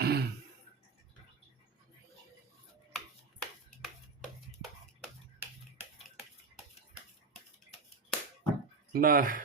Nah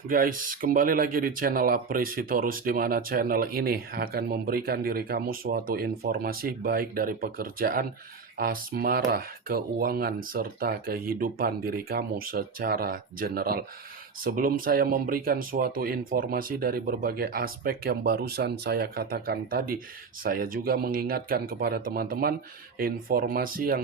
guys, kembali lagi di channel Apresitorus, di mana channel ini akan memberikan diri kamu suatu informasi baik dari pekerjaan, asmara, keuangan, serta kehidupan diri kamu secara general. Sebelum saya memberikan suatu informasi dari berbagai aspek yang barusan saya katakan tadi, saya juga mengingatkan kepada teman-teman, informasi yang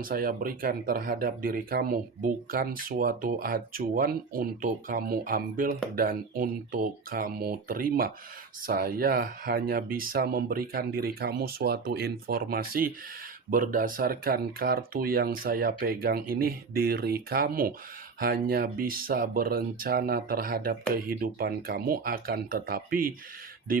saya berikan terhadap diri kamu bukan suatu acuan untuk kamu ambil dan untuk kamu terima. Saya hanya bisa memberikan diri kamu suatu informasi berdasarkan kartu yang saya pegang ini. Diri kamu hanya bisa berencana terhadap kehidupan kamu, akan tetapi di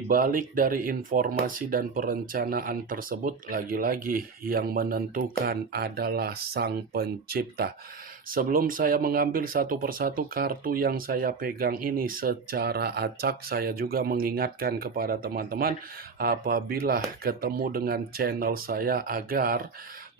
balik dari informasi dan perencanaan tersebut, lagi-lagi yang menentukan adalah Sang Pencipta. Sebelum saya mengambil satu persatu kartu yang saya pegang ini secara acak, saya juga mengingatkan kepada teman-teman apabila ketemu dengan channel saya agar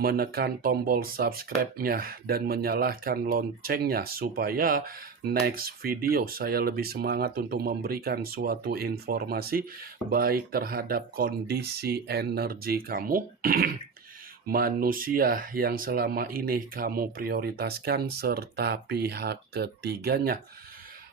menekan tombol subscribe-nya dan menyalakan loncengnya supaya next video saya lebih semangat untuk memberikan suatu informasi baik terhadap kondisi energi kamu, manusia yang selama ini kamu prioritaskan, serta pihak ketiganya.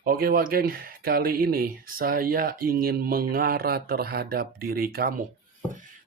Oke Wageng, kali ini saya ingin mengarah terhadap diri kamu.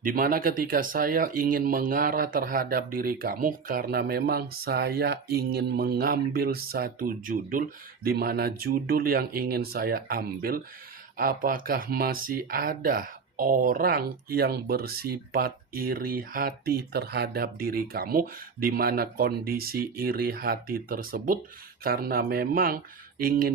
Dimana ketika saya ingin mengarah terhadap diri kamu, karena memang saya ingin mengambil satu judul, dimana judul yang ingin saya ambil, apakah masih ada orang yang bersifat iri hati terhadap diri kamu, di mana kondisi iri hati tersebut karena memang ingin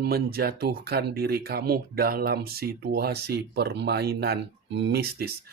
menjatuhkan diri kamu dalam situasi permainan mistis.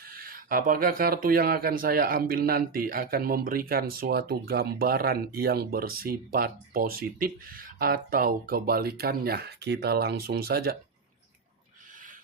Apakah kartu yang akan saya ambil nanti akan memberikan suatu gambaran yang bersifat positif atau kebalikannya? Kita langsung saja.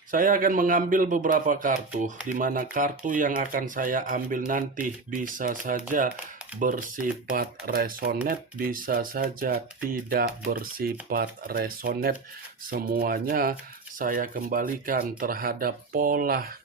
Saya akan mengambil beberapa kartu, di mana kartu yang akan saya ambil nanti bisa saja bersifat resonate, bisa saja tidak bersifat resonate. Semuanya saya kembalikan terhadap pola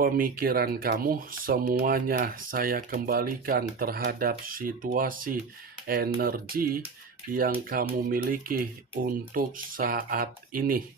pemikiran kamu, semuanya saya kembalikan terhadap situasi energi yang kamu miliki untuk saat ini.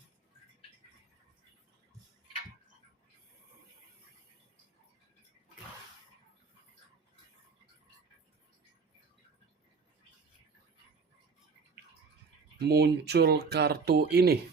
Muncul kartu ini.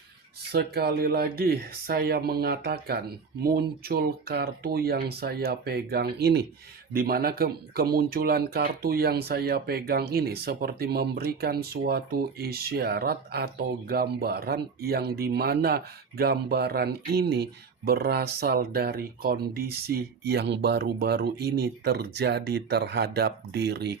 Sekali lagi saya mengatakan, muncul kartu yang saya pegang ini, di mana kemunculan kartu yang saya pegang ini seperti memberikan suatu isyarat atau gambaran, yang dimana gambaran ini berasal dari kondisi yang baru-baru ini terjadi terhadap diri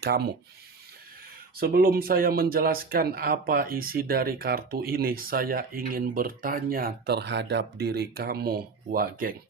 kamu. Sebelum saya menjelaskan apa isi dari kartu ini, saya ingin bertanya terhadap diri kamu, Wageng.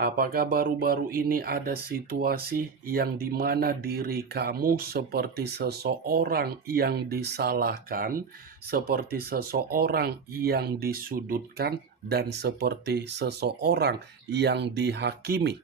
Apakah baru-baru ini ada situasi yang dimana diri kamu seperti seseorang yang disalahkan, seperti seseorang yang disudutkan, dan seperti seseorang yang dihakimi?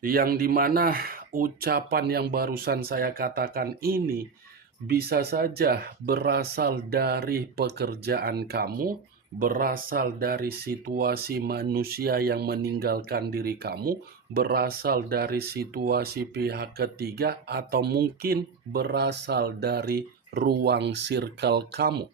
Yang dimana ucapan yang barusan saya katakan ini bisa saja berasal dari pekerjaan kamu, berasal dari situasi manusia yang meninggalkan diri kamu, berasal dari situasi pihak ketiga, atau mungkin berasal dari ruang circle kamu.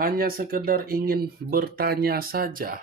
Hanya sekedar ingin bertanya saja,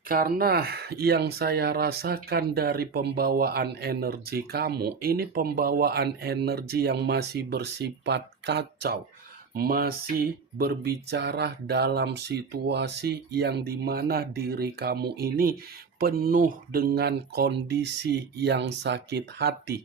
karena yang saya rasakan dari pembawaan energi kamu, ini pembawaan energi yang masih bersifat kacau, masih berbicara dalam situasi yang dimana diri kamu ini penuh dengan kondisi yang sakit hati.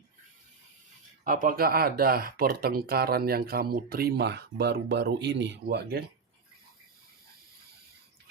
Apakah ada pertengkaran yang kamu terima baru-baru ini, Wak Geng?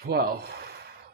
Wow.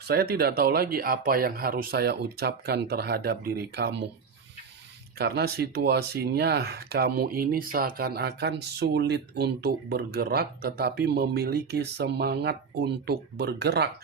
saya tidak tahu lagi apa yang harus saya ucapkan terhadap diri kamu. Karena situasinya kamu ini seakan-akan sulit untuk bergerak, tetapi memiliki semangat untuk bergerak.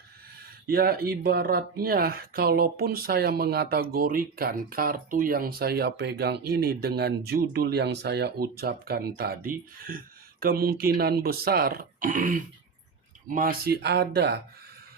Ya, ibaratnya kalaupun saya mengategorikan kartu yang saya pegang ini dengan judul yang saya ucapkan tadi, kemungkinan besar masih ada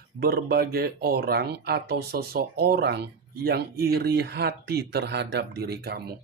berbagai orang atau seseorang yang iri hati terhadap diri kamu.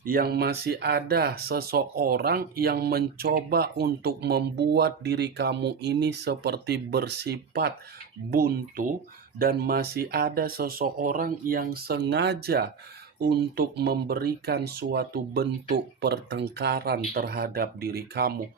Yang masih ada seseorang yang mencoba untuk membuat diri kamu ini seperti bersifat buntu, dan masih ada seseorang yang sengaja untuk memberikan suatu bentuk pertengkaran terhadap diri kamu.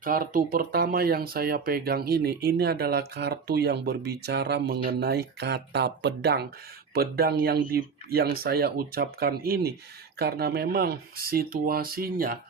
Kartu pertama yang saya pegang ini adalah kartu yang berbicara mengenai kata pedang. Pedang yang saya ucapkan ini karena memang situasinya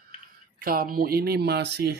kamu ini masih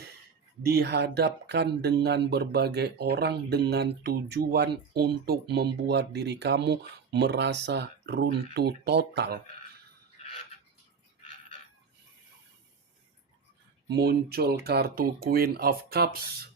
dihadapkan dengan berbagai orang dengan tujuan untuk membuat diri kamu merasa runtuh total. Muncul kartu Queen of Cups,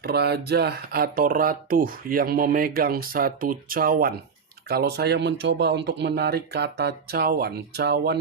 raja atau ratu yang memegang satu cawan. Kalau saya mencoba untuk menarik kata cawan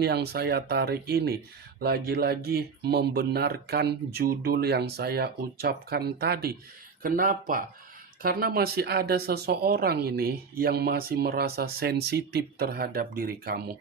yang saya tarik ini lagi-lagi membenarkan judul yang saya ucapkan tadi. Kenapa? Karena masih ada seseorang ini yang masih merasa sensitif terhadap diri kamu.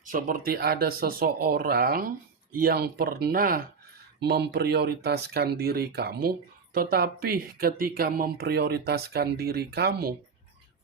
Seperti ada seseorang yang pernah memprioritaskan diri kamu, tetapi ketika memprioritaskan diri kamu,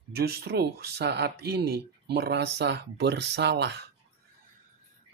justru saat ini merasa bersalah.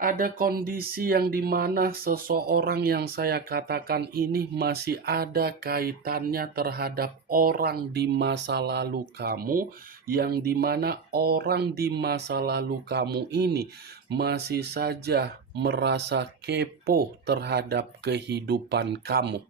Ada kondisi yang dimana seseorang yang saya katakan ini masih ada kaitannya terhadap orang di masa lalu kamu, yang dimana orang di masa lalu kamu ini masih saja merasa kepo terhadap kehidupan kamu.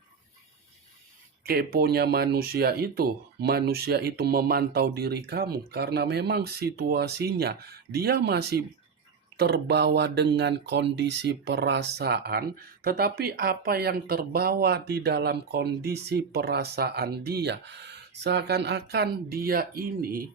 Keponya manusia itu memantau diri kamu karena memang situasinya dia masih terbawa dengan kondisi perasaan, tetapi apa yang terbawa di dalam kondisi perasaan dia, seakan-akan dia ini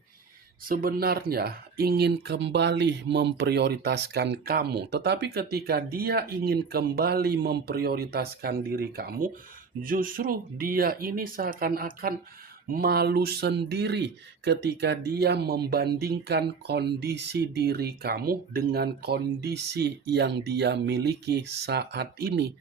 sebenarnya ingin kembali memprioritaskan kamu. Tetapi ketika dia ingin kembali memprioritaskan diri kamu, justru dia ini seakan-akan malu sendiri ketika dia membandingkan kondisi diri kamu dengan kondisi yang dia miliki saat ini.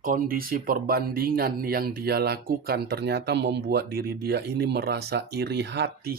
Kondisi perbandingan yang dia lakukan ternyata membuat diri dia ini merasa iri hati.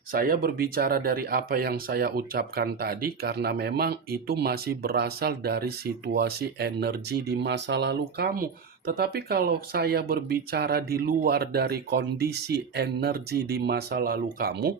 Saya berbicara dari apa yang saya ucapkan tadi karena memang itu masih berasal dari situasi energi di masa lalu kamu. Tetapi kalau saya berbicara di luar dari kondisi energi di masa lalu kamu,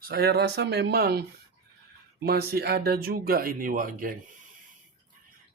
saya rasa memang masih ada juga ini, Wak Geng,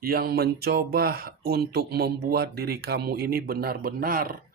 yang mencoba untuk membuat diri kamu ini benar-benar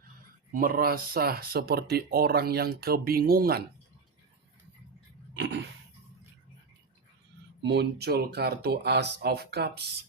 merasa seperti orang yang kebingungan. Muncul kartu Ace of Cups,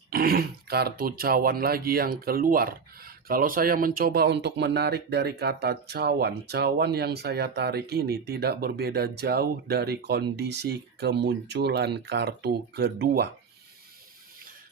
kartu cawan lagi yang keluar. Kalau saya mencoba untuk menarik dari kata cawan yang saya tarik ini tidak berbeda jauh dari kondisi kemunculan kartu kedua.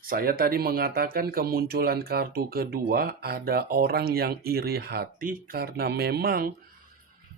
Saya tadi mengatakan kemunculan kartu kedua ada orang yang iri hati karena memang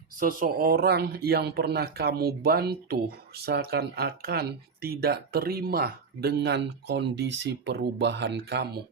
seseorang yang pernah kamu bantu seakan-akan tidak terima dengan kondisi perubahan kamu.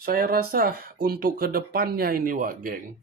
Saya rasa untuk kedepannya ini, Wak Geng,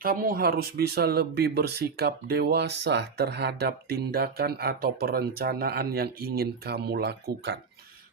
kamu harus bisa lebih bersikap dewasa terhadap tindakan atau perencanaan yang ingin kamu lakukan.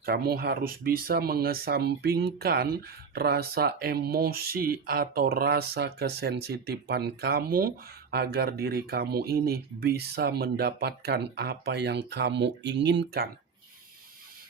Kamu harus bisa mengesampingkan rasa emosi atau rasa kesensitifan kamu agar diri kamu ini bisa mendapatkan apa yang kamu inginkan.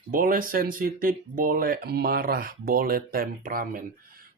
Boleh sensitif, boleh marah, boleh temperamen.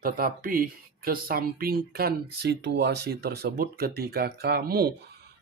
Tetapi kesampingkan situasi tersebut ketika kamu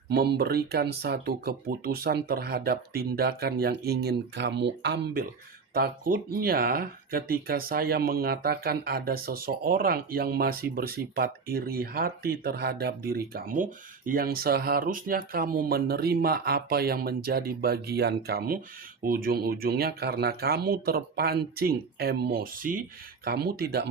memberikan satu keputusan terhadap tindakan yang ingin kamu ambil. Takutnya ketika saya mengatakan ada seseorang yang masih bersifat iri hati terhadap diri kamu, yang seharusnya kamu menerima apa yang menjadi bagian kamu, ujung-ujungnya karena kamu terpancing emosi, kamu tidak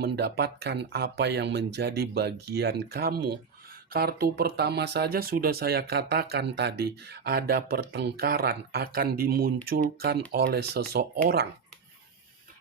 mendapatkan apa yang menjadi bagian kamu. Kartu pertama saja sudah saya katakan tadi, ada pertengkaran akan dimunculkan oleh seseorang.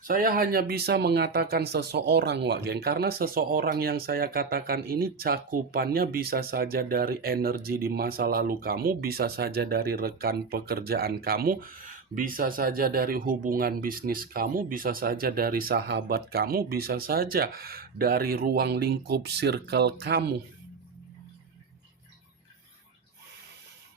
Saya hanya bisa mengatakan seseorang, Wak Geng, karena seseorang yang saya katakan ini cakupannya bisa saja dari energi di masa lalu kamu, bisa saja dari rekan pekerjaan kamu, bisa saja dari hubungan bisnis kamu, bisa saja dari sahabat kamu, bisa saja dari ruang lingkup circle kamu.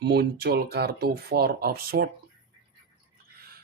Muncul kartu Four of Swords,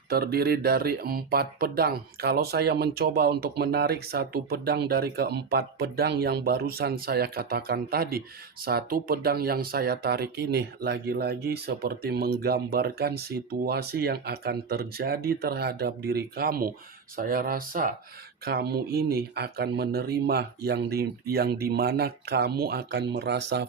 terdiri dari 4 pedang. Kalau saya mencoba untuk menarik satu pedang dari keempat pedang yang barusan saya katakan tadi, satu pedang yang saya tarik ini lagi-lagi seperti menggambarkan situasi yang akan terjadi terhadap diri kamu. Saya rasa kamu ini akan menerima yang dimana kamu akan merasa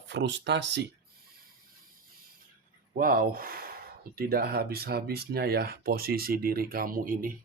frustasi. Wow, tidak habis-habisnya ya posisi diri kamu ini.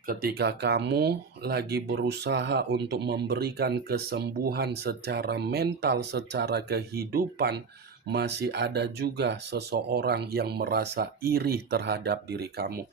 Ketika kamu lagi berusaha untuk memberikan kesembuhan secara mental, secara kehidupan, masih ada juga seseorang yang merasa iri terhadap diri kamu.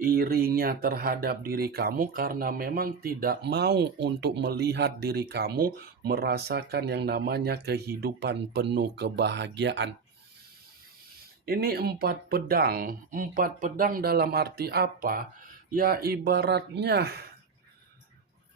Irinya terhadap diri kamu karena memang tidak mau untuk melihat diri kamu merasakan yang namanya kehidupan penuh kebahagiaan. Ini 4 pedang. 4 pedang dalam arti apa? Ya ibaratnya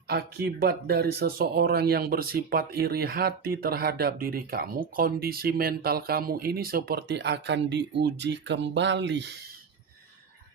akibat dari seseorang yang bersifat iri hati terhadap diri kamu, kondisi mental kamu ini seperti akan diuji kembali.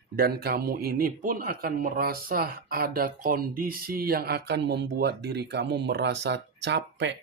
Dan kamu ini pun akan merasa ada kondisi yang akan membuat diri kamu merasa capek.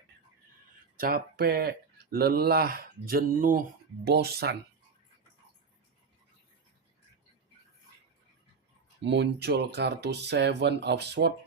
Capek, lelah, jenuh, bosan. Muncul kartu Seven of Swords,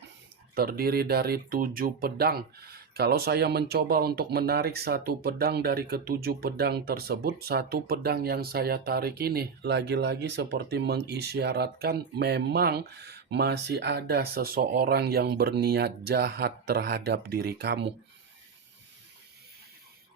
terdiri dari 7 pedang. Kalau saya mencoba untuk menarik satu pedang dari ketujuh pedang tersebut, satu pedang yang saya tarik ini lagi-lagi seperti mengisyaratkan memang masih ada seseorang yang berniat jahat terhadap diri kamu.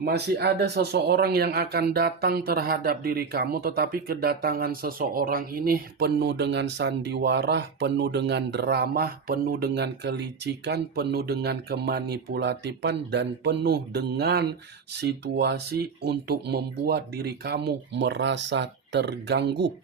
Masih ada seseorang yang akan datang terhadap diri kamu, tetapi kedatangan seseorang ini penuh dengan sandiwara, penuh dengan drama, penuh dengan kelicikan, penuh dengan kemanipulatifan, dan penuh dengan situasi untuk membuat diri kamu merasa terganggu.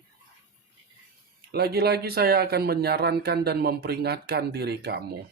Lagi-lagi saya akan menyarankan dan memperingatkan diri kamu.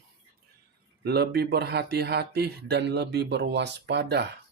Lebih berhati-hati dan lebih berwaspada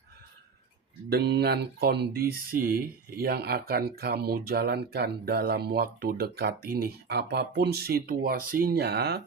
dengan kondisi yang akan kamu jalankan dalam waktu dekat ini. Apapun situasinya,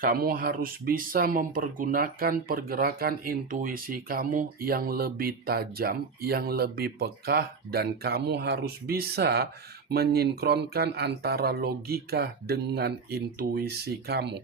kamu harus bisa mempergunakan pergerakan intuisi kamu yang lebih tajam, yang lebih peka, dan kamu harus bisa menyinkronkan antara logika dengan intuisi kamu.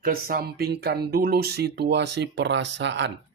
Kesampingkan dulu situasi perasaan.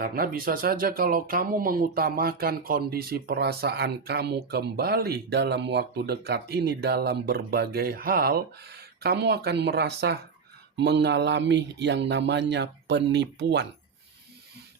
Karena bisa saja kalau kamu mengutamakan kondisi perasaan kamu kembali dalam waktu dekat ini dalam berbagai hal, kamu akan merasa mengalami yang namanya penipuan.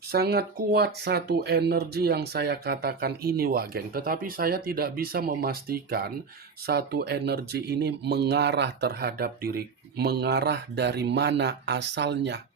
Sangat kuat satu energi yang saya katakan ini, Wak Geng. Tetapi saya tidak bisa memastikan satu energi ini mengarah terhadap diri, mengarah dari mana asalnya.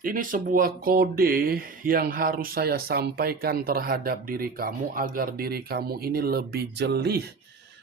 Ini sebuah kode yang harus saya sampaikan terhadap diri kamu agar diri kamu ini lebih jeli,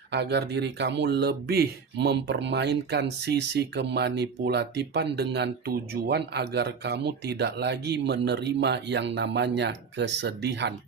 agar diri kamu lebih mempermainkan sisi kemanipulatifan dengan tujuan agar kamu tidak lagi menerima yang namanya kesedihan.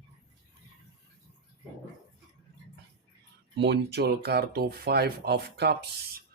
Muncul kartu Five of Cups,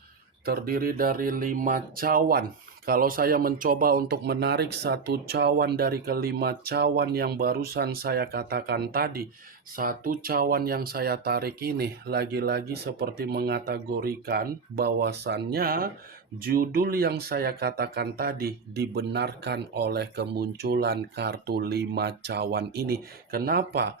terdiri dari 5 cawan. Kalau saya mencoba untuk menarik satu cawan dari kelima cawan yang barusan saya katakan tadi, satu cawan yang saya tarik ini lagi-lagi seperti mengategorikan bahwasannya judul yang saya katakan tadi dibenarkan oleh kemunculan kartu 5 cawan ini. Kenapa?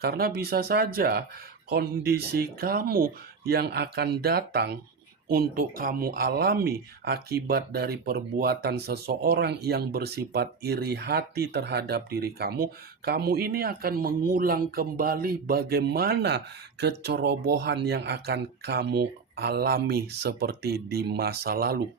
Karena bisa saja kondisi kamu yang akan datang untuk kamu alami akibat dari perbuatan seseorang yang bersifat iri hati terhadap diri kamu, kamu ini akan mengulang kembali bagaimana kecerobohan yang akan kamu alami seperti di masa lalu.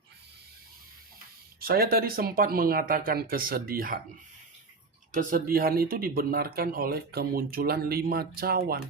Saya tadi sempat mengatakan kesedihan. Kesedihan itu dibenarkan oleh kemunculan 5 cawan.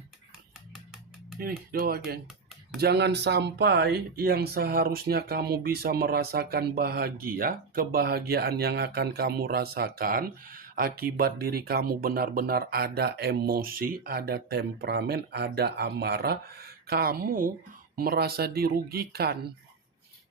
Ini doa, geng. Jangan sampai yang seharusnya kamu bisa merasakan bahagia, kebahagiaan yang akan kamu rasakan akibat diri kamu benar-benar ada emosi, ada temperamen, ada amarah, kamu merasa dirugikan.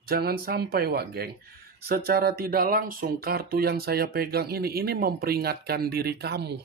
Jangan sampai, Wak Geng. Secara tidak langsung kartu yang saya pegang ini memperingatkan diri kamu.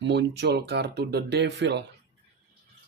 Muncul kartu The Devil.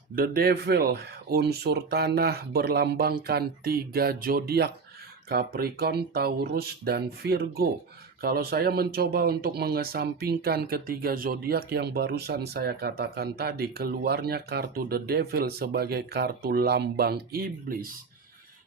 The Devil, unsur tanah berlambangkan 3 zodiak, Capricorn, Taurus, dan Virgo. Kalau saya mencoba untuk mengesampingkan ketiga zodiak yang barusan saya katakan tadi, keluarnya kartu The Devil sebagai kartu lambang iblis.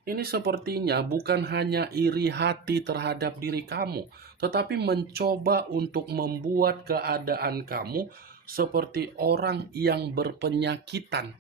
Ini sepertinya bukan hanya iri hati terhadap diri kamu, tetapi mencoba untuk membuat keadaan kamu seperti orang yang berpenyakitan.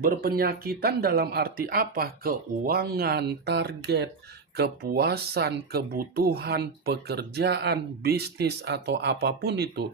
Berpenyakitan dalam arti apa? Keuangan, target, kepuasan, kebutuhan, pekerjaan, bisnis, atau apapun itu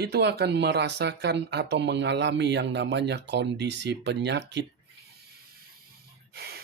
akan merasakan atau mengalami yang namanya kondisi penyakit.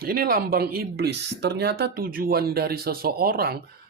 Ini lambang iblis. Ternyata tujuan dari seseorang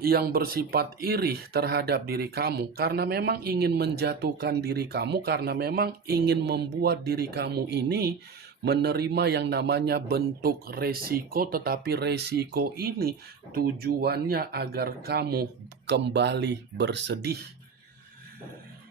yang bersifat iri terhadap diri kamu karena memang ingin menjatuhkan diri kamu, karena memang ingin membuat diri kamu ini menerima yang namanya bentuk resiko, tetapi resiko ini tujuannya agar kamu kembali bersedih.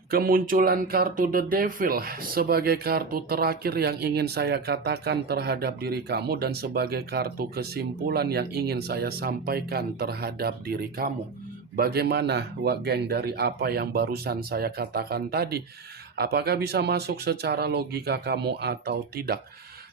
Kemunculan kartu The Devil sebagai kartu terakhir yang ingin saya katakan terhadap diri kamu dan sebagai kartu kesimpulan yang ingin saya sampaikan terhadap diri kamu. Bagaimana, Wak Geng, dari apa yang barusan saya katakan tadi? Apakah bisa masuk secara logika kamu atau tidak?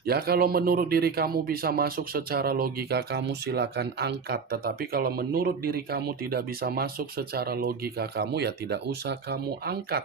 Ya, kalau menurut diri kamu bisa masuk secara logika kamu, silakan angkat. Tetapi kalau menurut diri kamu tidak bisa masuk secara logika kamu, ya tidak usah kamu angkat.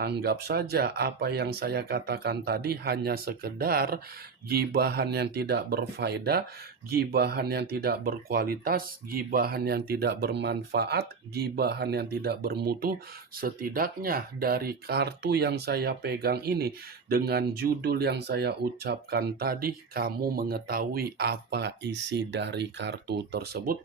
Anggap saja apa yang saya katakan tadi hanya sekedar gibahan yang tidak berfaedah, gibahan yang tidak berkualitas, gibahan yang tidak bermanfaat, gibahan yang tidak bermutu. Setidaknya dari kartu yang saya pegang ini, dengan judul yang saya ucapkan tadi, kamu mengetahui apa isi dari kartu tersebut.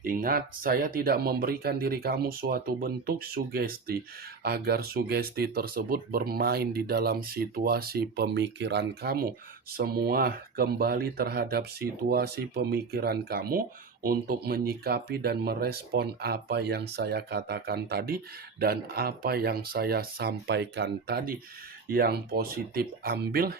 Ingat, saya tidak memberikan diri kamu suatu bentuk sugesti agar sugesti tersebut bermain di dalam situasi pemikiran kamu. Semua kembali terhadap situasi pemikiran kamu untuk menyikapi dan merespon apa yang saya katakan tadi dan apa yang saya sampaikan tadi. Yang positif ambil,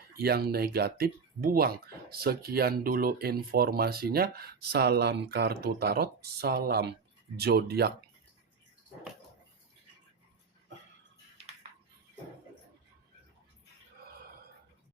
yang negatif buang. Sekian dulu informasinya. Salam kartu tarot, salam zodiak.